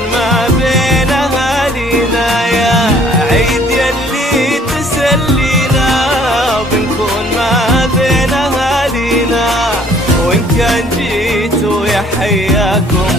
ونكون ما بين أهالينا، يا عيد يلي تسلينا بنكون ما بين أهالينا. وإن كان جيتوا يا حياكم،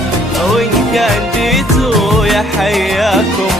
وإن كان جيتوا يا حياكم،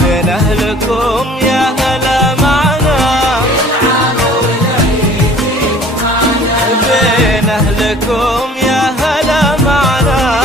بين أهلكم يا هلا معنا، بين أهلكم يا هلا معنا.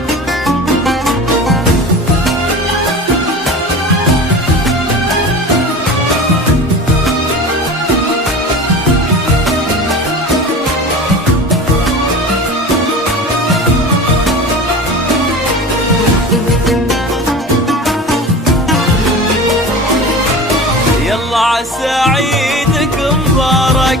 يلا عسى عيدك مبارك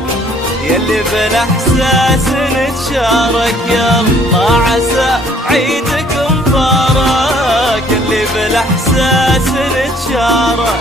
يلي بالاحساس نتشارك، يلا عسى عيدك مبارك يلي بالاحساس نتشارك.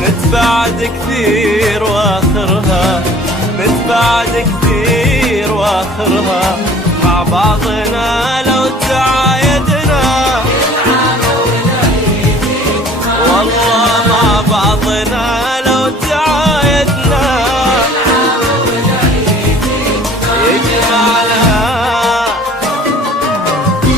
نتبعد كثير واخرها، نتبعد كثير واخرها، مع بعضنا لو تعال